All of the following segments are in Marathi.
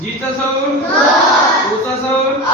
जीचा साऊंड ओचा साऊंड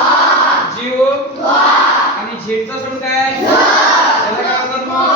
जीओ आणि झेडचा साऊंड काय त्याला काय म्हणतात मग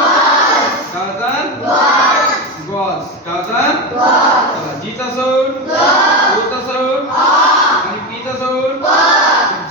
काय म्हणतात गॉस काय म्हणतात चला जीचा साऊंड ओचा साऊंड आणि पीचा साऊंड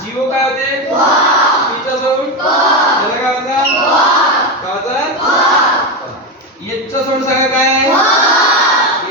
जीओ काय होते पीचा साऊंड त्याला काय म्हणतात काय म्हणतात एचचा साऊंड सांगा काय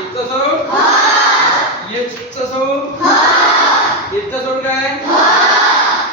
एचचा साऊंड एचचा साऊंड एचचा साऊंड काय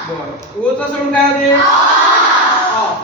बर ओचा साऊंड काय होते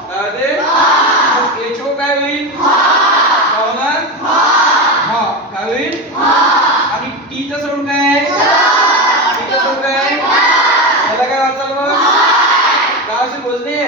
काय होते एचओ काय होईल काय होणार हा काय होईल आणि टीचा साऊंड काय टीचा साऊंड काय त्याला काय वाचाल मग काय असे बोलणे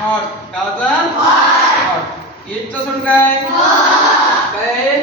हॉट काय वाचाल हॉट एचचा साऊंड काय काय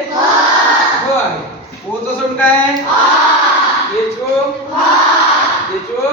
हो आहे ओचा साऊंड काय एचओ एचओ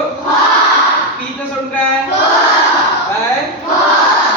पीचा साऊंड काय काय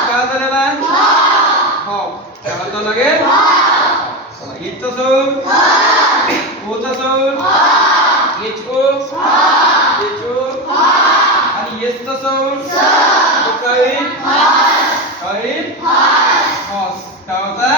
काय झालेला हो काय वाचावं लागेल चला एचचा साऊंड ओचा साऊंड एचओ एचओ आणि एसचा साऊंड काय काय हॉस काय होता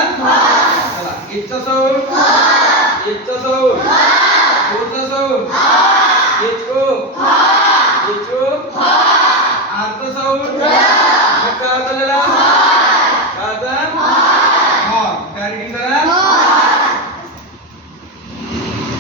चला एचचा साऊंड एचचा साऊंड ओचा साऊंड एचओ एचओ आरचा साऊंड काय झालेला काचा हॉर्न काय रीडिंग करा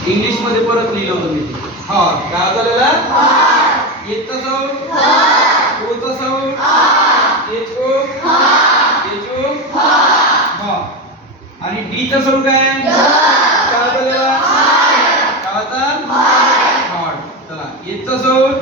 इंग्लिश मध्ये परत लिहिलं होतं मी हॉर्न काय झालेला एचचा साऊंड ओचा साऊंड एचओ एचओ हा आणि डीचा साऊंड काय काय झालेला काचा हॉर्न चला एचचा साऊंड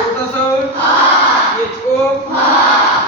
ओचा साऊंड एचओ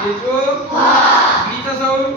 एचओ बीचा साऊंड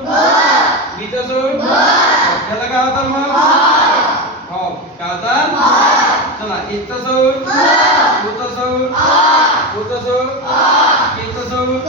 बीचा साऊंड त्याला काय होतं मग हो काय होतं चला एचचा साऊंड ओचा साऊंड ओचा साऊंड एचचा साऊंड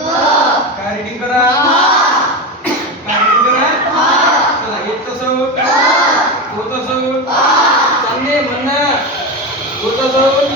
काय रीडिंग करा काय रीडिंग करा चला एचचा साऊंड ओचा साऊंड चांगले म्हणणं ओचा sound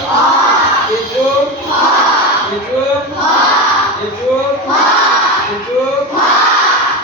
H O H O H O H O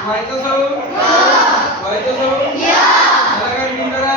वायचा साऊंड वायचा साऊंड त्याला काय रीडिंग करा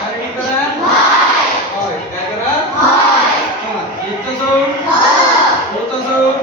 काय रीडिंग करा होय काय करा चला एचचा साऊंड ओचा साऊंड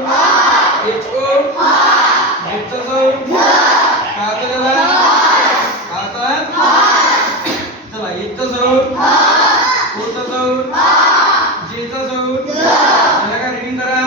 एचओ एचचा साऊंड काय झालेला आता चला एचचा साऊंड ओचा साऊंड जेचा साऊंड त्याला काय रीडिंग करा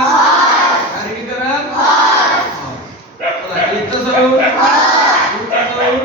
काय रीडिंग करा चला एचचा साऊंड ओचा साऊंड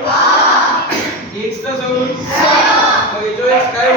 एक्सचा साऊंड काय